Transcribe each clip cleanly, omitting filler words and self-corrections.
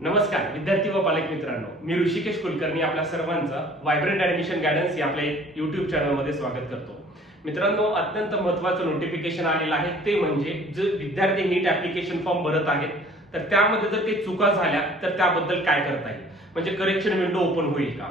नमस्कार विद्यार्थी व पालक मित्रांनो, मी ऋषिकेश कुलकर्णी आपल्या सर्वांचं व्हायब्रंट ऍडमिशन गायडन्स या आपल्या YouTube चॅनल मध्ये स्वागत करतो। मित्रांनो, अत्यंत महत्त्वाचं नोटिफिकेशन आलेलं आहे, ते म्हणजे जे विद्यार्थी नीट ऍप्लिकेशन फॉर्म भरत आहेत तर त्यामध्ये जर काही चुका झाल्या तर त्याबद्दल काय करता येईल, म्हणजे करेक्शन विंडो ओपन होईल का,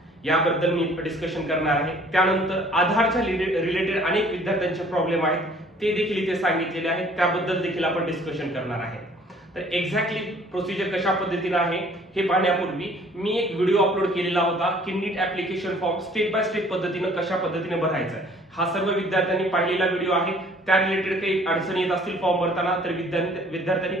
याबद्दल मी डिस्कशन करणार आहे। त्यानंतर आधारच्या रिलेटेड अनेक विद्यार्थ्यांचे प्रॉब्लेम आहेत, ते देखील इथे सांगितलेले आहेत, त्याबद्दल देखील आपण डिस्कशन करणार आहे। तर एक्झॅक्टली प्रोसिजर कशा पद्धतीने आहे हे पाहण्यापूर्वी मी एक व्हिडिओ अपलोड केलेला होता की NEET application form step by step पद्धतीने कशा पद्धतीने भरायचा आहे। हा सर्व विद्यार्थ्यांनी पाहिलेला व्हिडिओ आहे। त्या रिलेटेड काही अडचणी येत असतील फॉर्म भरताना तर विद्यार्थ्यांनी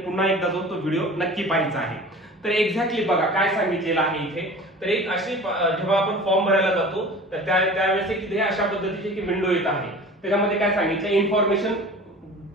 पुन्हा एकदा जाऊन तो व्हिडिओ नक्की पाहायचा आहे। तर एक्झॅक्टली बघा काय सांगितलेलं आहे इथे। तर एक अशी जेव्हा आपण फॉर्म भरायला जातो तर त्यावेळेस इथे अशा पद्धतीची की विंडो येत आहे। त्याच्यामध्ये काय सांगितलं, इन्फॉर्मेशन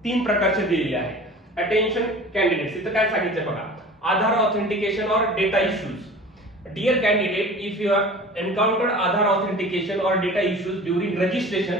3 प्रकारचे दिलेले आहे। अटेन्शन कॅन्डिडेट्स, इथं काय सांगितलं बघा, आधार ऑथेंटिकेशन और data issues. Dear candidate, if you have encountered Aadhaar authentication और data issues during registration,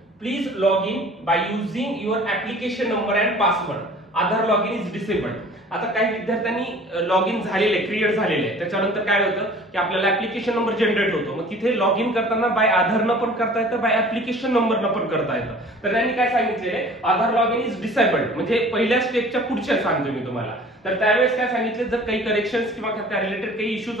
please log in by using your application number and password. Aadhaar log in is disabled. आता काही विद्यार्थ्यांनी लॉग इन झालेले क्रिएट झालेले, त्याच्यानंतर काय होतं की आपल्याला ऍप्लिकेशन नंबर जनरेट होतो, मग तिथे लॉग इन करताना बाय आधारनं पण करता येतं, बाय ऍप्लिकेशन नंबरनं पण करता येतं। तर त्यांनी काय सांगितलेले, आधार लॉग इन इज डिसेबल्ड, म्हणजे पहिल्या स्टेपच्या पुढच्या सांगतो मी तुम्हाला। तर त्यावेळेस काय सांगितले, जर काही करेक्शन्स किंवा त्या रिलेटेड काही इश्यूज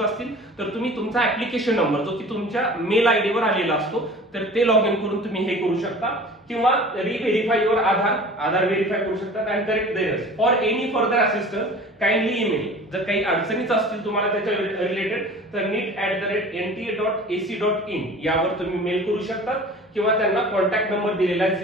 असतील तर तुम्ही तुमचा ऍप्लिकेशन नंबर जो की तुमच्या मेल आयडी वर आलेला असतो तर ते लॉग इन करून तुम्ही हे करू शकता, किंवा रिव्हेरीफाय युअर आधार व्हेरीफाय करू शकता and correct the errors. For any further assistance kindly email. जर काही अडचणीच असतील तुम्हाला त्याच्या रिलेटेड तर neet@nta.ac.in यावर तुम्ही मेल करू शकता, किंवा त्यांना कॉन्टॅक्ट नंबर दिलेला आहे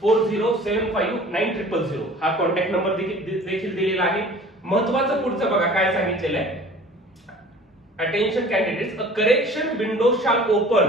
01140759000 हा कॉन्टॅक्ट नंबर देखील दिलेला आहे। महत्त्वाचं पुढचं बघा काय सांगितलेलं आहे, attention candidates, a correction window shall open.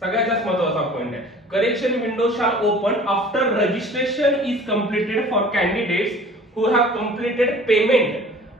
सगळ्यात जास्त महत्त्वाचा पॉइंट आहे, correction window shall open after registration is completed for candidates who have completed payment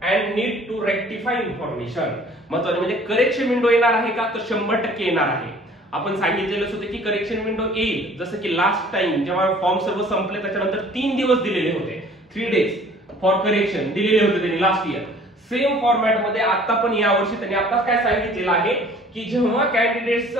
and need to rectify information. महत्त्वाचं म्हणजे करेक्शन विंडो येणार आहे का, तर 100% येणार आहे। आपण सांगितलेलं होतं की करेक्शन विंडो येईल, जसं की लास्ट टाइम जेव्हा फॉर्म सर्व संपले त्याच्यानंतर 3 दिवस दिलेले होते, 3 डेज फॉर करेक्शन दिलेले होते त्यांनी लास्ट इयर। सेम फॉर्मॅट मध्ये आता पण यावर्षी त्यांनी आता काय सांगितलेलं आहे की जेव्हा कॅन्डिडेट्स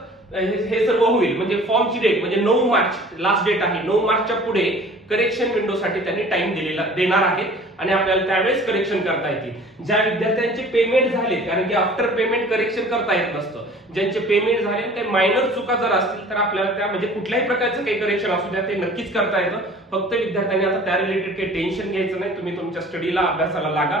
हे सर्व होईल, म्हणजे फॉर्मची डेट म्हणजे 9 मार्च लास्ट डेट आहे, 9 मार्चच्या पुढे करेक्शन विंडो साठी त्यांनी टाइम देणार आहेत आणि आपल्याला त्यावेळेस करेक्शन करता येतील। ज्या विद्यार्थ्यांचे पेमेंट झाले, कारण की आफ्टर पेमेंट करेक्शन करता येत नसतं, ज्यांचे पेमेंट झाले काही मायनर चुका जर असतील तर आपल्याला त्या म्हणजे कुठल्याही प्रकारचं काही करेक्शन असू द्या ते नक्कीच करता येतं। फक्त विद्यार्थ्यांनी आता त्या रिलेटेड काही टेन्शन घ्यायचं नाही, तुम्ही तुमच्या स्टडीला अभ्यासाला लागा,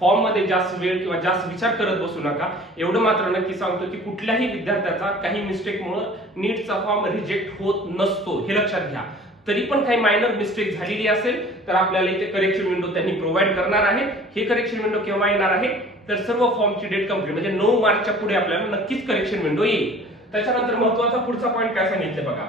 फॉर्म मध्ये जास्त वेळ किंवा जास्त विचार करत बसू नका। एवढं मात्र नक्की सांगतो की कुठल्याही विद्यार्थ्याचा काही मिस्टेकमुळे नीटचा फॉर्म रिजेक्ट होत नसतो, हे लक्षात घ्या। तरी पण काही मायनर मिस्टेक झालेली असेल तर आपल्याला इथे करेक्शन विंडो त्यांनी प्रोव्हाइड करणार आहे। हे करेक्शन विंडो केव्हा येणार आहे, तर सर्व फॉर्मची डेट कंप्लीट म्हणजे 9 मार्चच्या पुढे आपल्याला नक्कीच करेक्शन विंडो येईल। त्याच्यानंतर महत्त्वाचा पुढचा पॉइंट काय सांगितले बघा,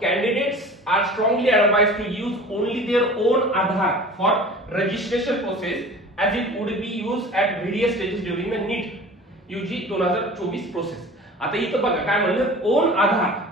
candidates are strongly advised to use only their own Aadhaar for registration process as it would be used at various stages during the NEET UG 2024 process। आता इथं बघा काय म्हणलं, ओन आधार।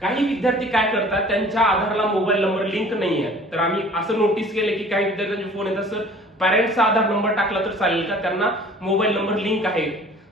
काही विद्यार्थी काय करतात, त्यांच्या आधारला मोबाईल नंबर लिंक नाहीये, तर आम्ही असं नोटीस केले की काही विद्यार्थ्यांचे फोन येतात, सर पॅरेंट्सचा आधार नंबर टाकला तर चालेल का, त्यांना मोबाईल नंबर लिंक आहे,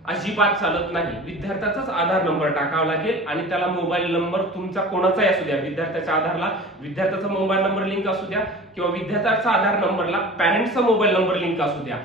अजिबात चालत नाही। विद्यार्थ्याचाच आधार नंबर टाकावा लागेल आणि त्याला मोबाईल नंबर तुमचा कोणाचाही असू द्या, विद्यार्थ्याच्या आधारला विद्यार्थ्याचा मोबाईल नंबर लिंक असू द्या किंवा विद्यार्थ्याचा आधार नंबरला पॅरेंट्सचा मोबाईल नंबर लिंक असू द्या,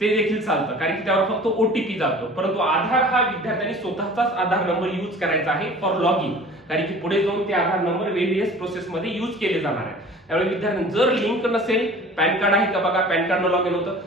ते देखील चालतं, कारण की त्यावर फक्त ओटीपी जातो। परंतु आधार हा विद्यार्थ्यांनी स्वतःचाच आधार नंबर यूज करायचा आहे फॉर लॉग इन, कारण की पुढे जाऊन ते आधार नंबर वेरियस प्रोसेस मध्ये यूज केले जाणार आहे। त्यामुळे विद्यार्थ्यांनी जर लिंक नसेल, पॅन कार्ड आहे का बघा, पॅन कार्ड न लॉग इन होतं,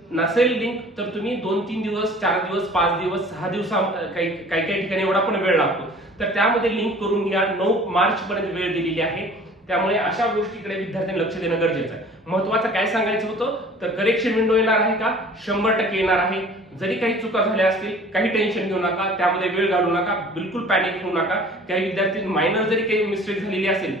नसेल लिंक तर तुम्ही 2-3 दिवस, 4 दिवस, 5 दिवस, 6 दिवस काही ठिकाणी एवढा पण वेळ लागतो, तर त्यामध्ये लिंक करून घ्या। 9 मार्च पर्यंत वेळ दिलेली आहे, त्यामुळे अशा गोष्टीकडे विद्यार्थ्यांनी लक्ष देणं गरजेचं आहे। महत्त्वाचं काय सांगायचं होतं, तर करेक्शन विंडो येणार आहे का, 100% येणार आहे। जरी काही चुका झाल्या असतील काही टेन्शन घेऊ नका, त्यामध्ये वेळ घालवू नका, बिलकुल पॅनिक होऊ नका। काही विद्यार्थी मायनर जरी काही मिस्टेक झालेली असेल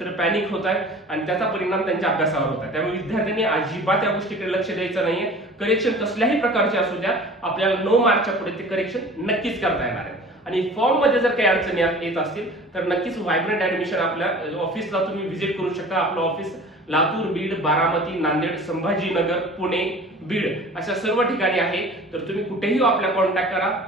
तर पॅनिक होत आहे आणि त्याचा परिणाम त्यांच्या अभ्यासावर होत आहे। त्यामुळे विद्यार्थ्यांनी अजिबात या गोष्टीकडे लक्ष द्यायचं नाहीये। करेक्शन कसल्याही प्रकारचे असू द्या, आपल्याला 9 मार्चच्या पुढे ते करेक्शन नक्कीच करता येणार आहे। आणि फॉर्म मध्ये जर काही अडचणी येत असतील तर नक्कीच व्हायब्रंट ऍडमिशन आपल्या ऑफिसला तुम्ही व्हिजिट करू शकता। आपलं ऑफिस लातूर, बीड, बारामती, नांदेड, संभाजीनगर, पुणे बीड अशा सर्व ठिकाणी आहे. तर तुम्ही कुठेही आपल्या कॉन्टॅक्ट करा.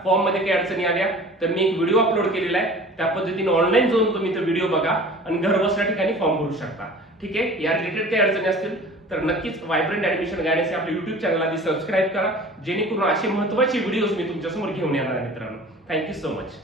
फॉर्म मध्ये काही अडचणी आल्या तर मी एक व्हिडिओ अपलोड केलेला आहे, त्या पद्धतीने ऑनलाईन जाऊन तुम्ही तो व्हिडिओ बघा आणि घर बसल्या ठिकाणी फॉर्म भरू शकता. ठीक आहे. या रिलेटेड काही अडचणी असतील तर नक्कीच व्हायब्रंट ऍडमिशन गायडन्स या आपल्या युट्यूब चॅनल आधी सबस्क्राईब करा, जेणेकरून असे महत्त्वाचे व्हिडिओज मी तुमच्यासमोर घेऊन येणार आहे मित्रांनो. Thank you so much.